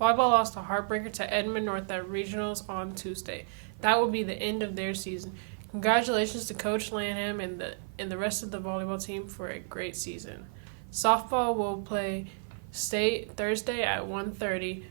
Volleyball lost a heartbreaker to Edmond North at regionals on Tuesday. That will be the end of their season. Congratulations to Coach Lanham and the rest of the volleyball team for a great season. Softball will play state Thursday at 1:30.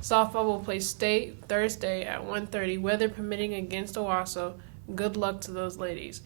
Softball will play state Thursday at 1:30, weather permitting against Owasso. Good luck to those ladies.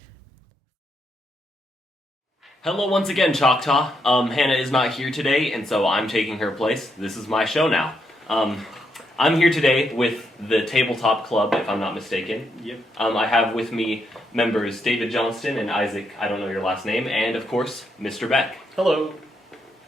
Hello once again, Choctaw. Hannah is not here today, and so I'm taking her place. This is my show now. I'm here today with the Tabletop Club, if I'm not mistaken. Yep. I have with me members David Johnston and Isaac, I don't know your last name, and of course, Mr. Beck. Hello.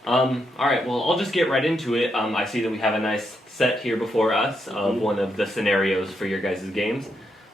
Alright, well, I'll just get right into it. I see that we have a nice set here before us of one of the scenarios for your guys' games.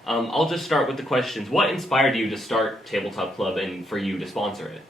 I'll just start with the questions. What inspired you to start Tabletop Club and for you to sponsor it?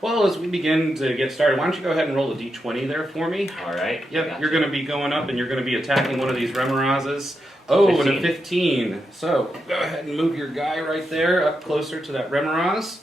Well, as we begin to get started, why don't you go ahead and roll a d20 there for me? Alright. Yep, you're going to be going up and you're going to be attacking one of these Remorazes. Oh, 15. And a 15. So, go ahead and move your guy right there up closer to that Remoraz.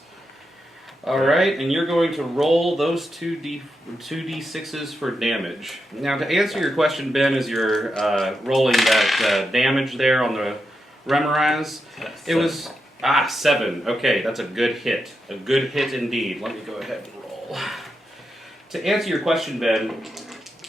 Alright, and you're going to roll those 2d6s for damage. Now, to answer your question, Ben, as you're rolling that damage there on the Remoraz, it was... 7. Okay, that's a good hit. A good hit indeed. Let me go ahead and roll. To answer your question, Ben,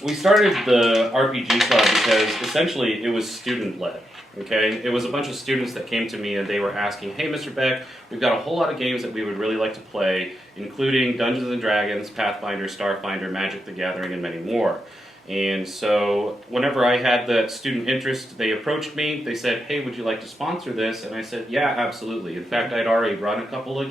we started the RPG Club because essentially it was student-led. Okay? It was a bunch of students that came to me and they were asking, hey, Mr. Beck, we've got a whole lot of games that we would really like to play, including Dungeons & Dragons, Pathfinder, Starfinder, Magic the Gathering, and many more. And so whenever I had that student interest, they approached me, they said, hey, would you like to sponsor this? And I said, yeah, absolutely. In fact, I'd already run a couple of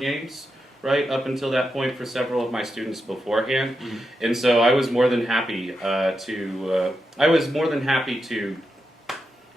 games, right, up until that point for several of my students beforehand. Mm-hmm. And so I was more than happy to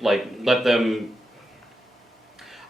let them...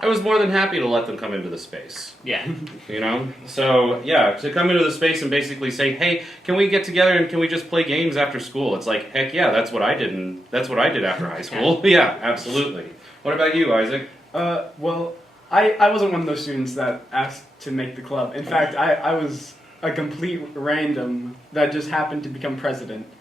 I was more than happy to let them come into the space. Yeah. You know? So, yeah, to come into the space and basically say, hey, can we get together and can we just play games after school? It's like, heck yeah, that's what I did after high school. Yeah, absolutely. What about you, Isaac? Well, I wasn't one of those students that asked to make the club. In fact, I was a complete random that just happened to become president.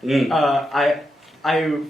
I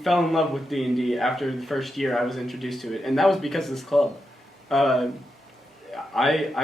fell in love with D&D after the first year I was introduced to it, and that was because of this club. I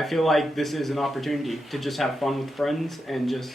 feel like this is an opportunity to just have fun with friends and just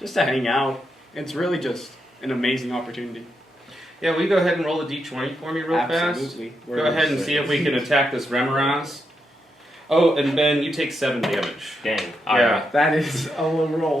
to hang out. It's really just an amazing opportunity. Yeah, will you go ahead and roll the d20 for me real fast? Absolutely. Go ahead and see if we can attack this Remoraz. Oh, and Ben, you take 7 damage. Dang. Yeah. That is a low roll.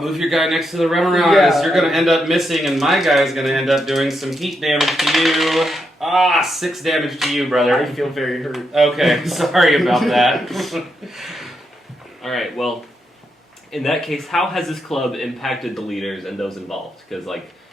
Move your guy next to the Remoraz. Yeah. You're going to end up missing, and my guy's going to end up doing some heat damage to you. 6 damage to you, brother. I feel very hurt. Okay, sorry about that. Alright, well, in that case, how has this club impacted the leaders and those involved? Because,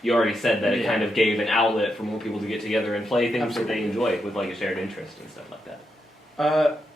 you already said that it kind of gave an outlet for more people to get together and play things that they enjoy with, a shared interest and stuff like that.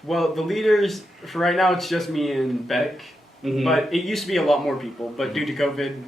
Well, the leaders, for right now, it's just me and Beck. Mm-hmm. But it used to be a lot more people, but due to COVID,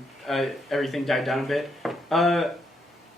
everything died down a bit.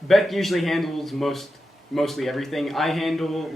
Beck usually handles mostly everything. I handle,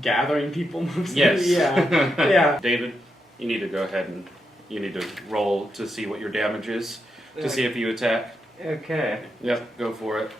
gathering people mostly. Yes. Yeah. David, you need to go ahead and you need to roll to see what your damage is, to see if you attack. Okay. Yep, go for it.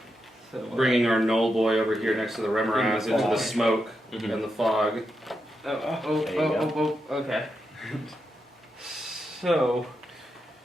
So, bringing our Knoll boy over here next to the Remoraz into the smoke and the fog. Okay. So,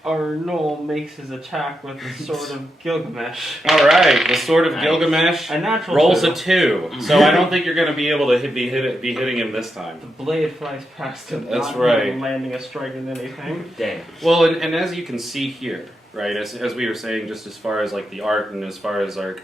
our Knoll makes his attack with the Sword of Gilgamesh. Alright, the Sword of Gilgamesh a natural rolls a 2. So I don't think you're going to be able to be hitting him this time. The blade flies past him, That's not right. landing a strike in anything. Dang. Well, and as you can see here, right, as we were saying, just as far as the art and as far as our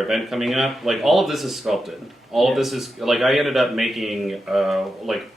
event coming up, all of this is sculpted. All of this is I ended up making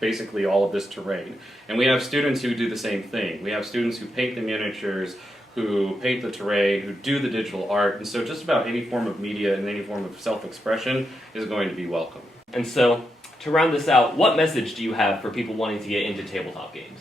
basically all of this terrain, and we have students who do the same thing. We have students who paint the miniatures, who paint the terrain, who do the digital art, and so just about any form of media and any form of self-expression is going to be welcome. And so, to round this out, what message do you have for people wanting to get into tabletop games?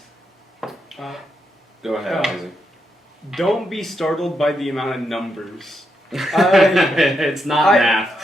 Go ahead, Isaac. Don't be startled by the amount of numbers. It's not math.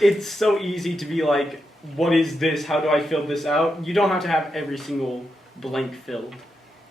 It's so easy to be like, what is this? How do I fill this out? You don't have to have every single blank filled.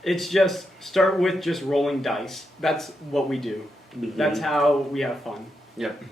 It's just, start with just rolling dice. That's what we do. That's how we have fun. Yep.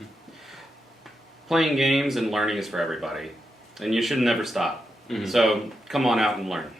Playing games and learning is for everybody, and you should never stop. So come on out and learn.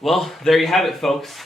Well, there you have it, folks.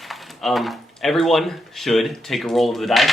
Everyone should take a roll of the dice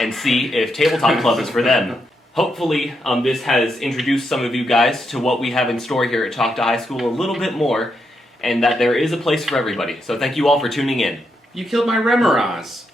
and see if Tabletop Club is for them. Hopefully, this has introduced some of you guys to what we have in store here at Choctaw High School a little bit more, and that there is a place for everybody. So thank you all for tuning in. You killed my Remoraz.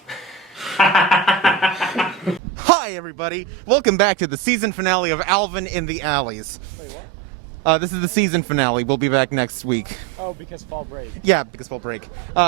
Hi, everybody. Welcome back to the season finale of Alvin in the Alleys. Wait, what? This is the season finale. We'll be back next week. Oh, because fall break. Yeah, because fall break.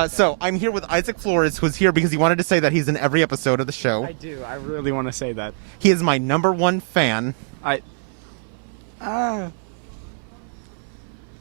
So I'm here with Isaac Flores, who's here because he wanted to say that he's in every episode of the show. I do. I really want to say that. He is my #1 fan.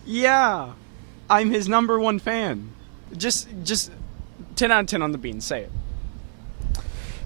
Yeah. I'm his #1 fan. Just 10 out of 10 on the beans. Say it.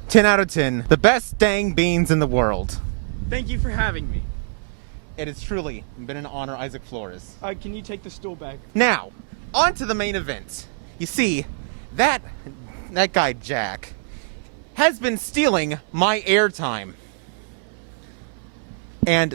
10 out of 10. The best dang beans in the world. Thank you for having me. It has truly been an honor, Isaac Flores. Can you take the stool back? Now, on to the main event. You see, that guy Jack has been stealing my airtime. And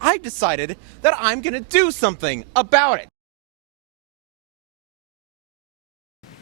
I decided that I'm gonna do something about it.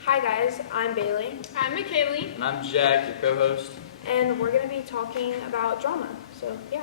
Hi guys, I'm Bailey, I'm McKaylee. And I'm Jack, your co-host. and we're going to be talking about drama, so yeah.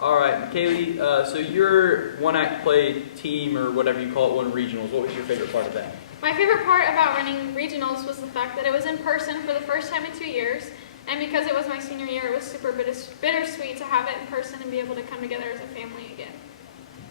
Alright, McKaylee, so your one-act play team, or whatever you call it, won regionals. What was your favorite part of that? My favorite part about running regionals was the fact that it was in person for the first time in 2 years, and because it was my senior year, it was super bittersweet to have it in person and be able to come together as a family again.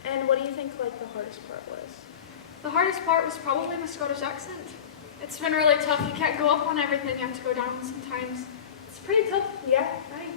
And what do you think like the hardest part was? The hardest part was probably my Scottish accent. It's been really tough. You can't go up on everything. You have to go down sometimes. It's pretty tough. Yeah. Right.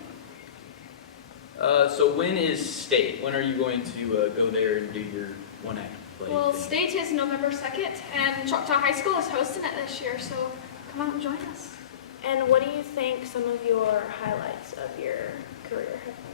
So when is state? When are you going to go there and do your one-act play? Well, state is November 2nd, and Choctaw High School is hosting it this year, so come out and join us. And what do you think some of your highlights of your career have been?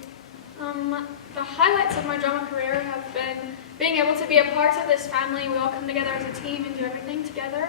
The highlights of my drama career have been being able to be a part of this family. We all come together as a team and do everything together,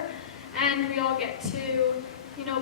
and we all get to,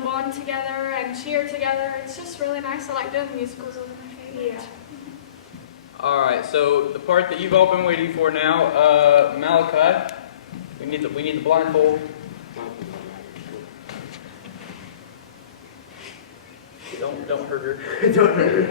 bond together and cheer together. It's just really nice. I like doing the musicals. Those are my favorite. Yeah. Alright, so the part that you've all been waiting for now, Malachi, we need the blindfold. Don't hurt her. Don't hurt her.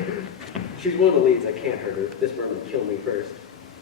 She's one of the leads. I can't hurt her. This bird will kill me first.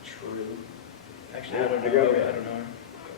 True. Actually, I don't I know. got I it. don't know her.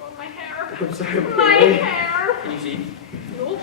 Oh, my hair. I'm sorry. My hair. Can you see? Nope.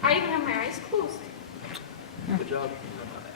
I even have my eyes closed. Good job.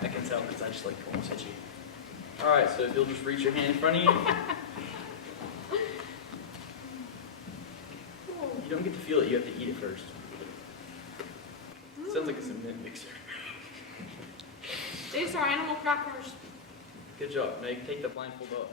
I can tell because I just almost hit you. Alright, so if you'll just reach your hand in front of you. You don't get to feel it, you have to eat it first. Sounds like a cement mixer. These are animal crackers. Good job, Meg. Take the blindfold off.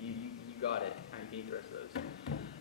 You got it. Now you can eat the rest of those.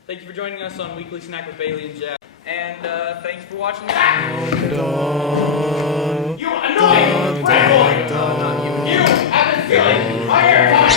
Thank you for joining us on Weekly Snack with Bailey and Jack. And thanks for watching. You annoying rat boy! You have been feeling my airtime!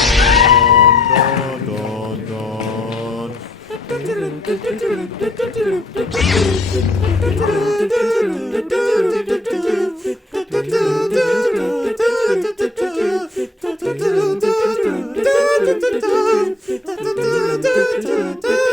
Do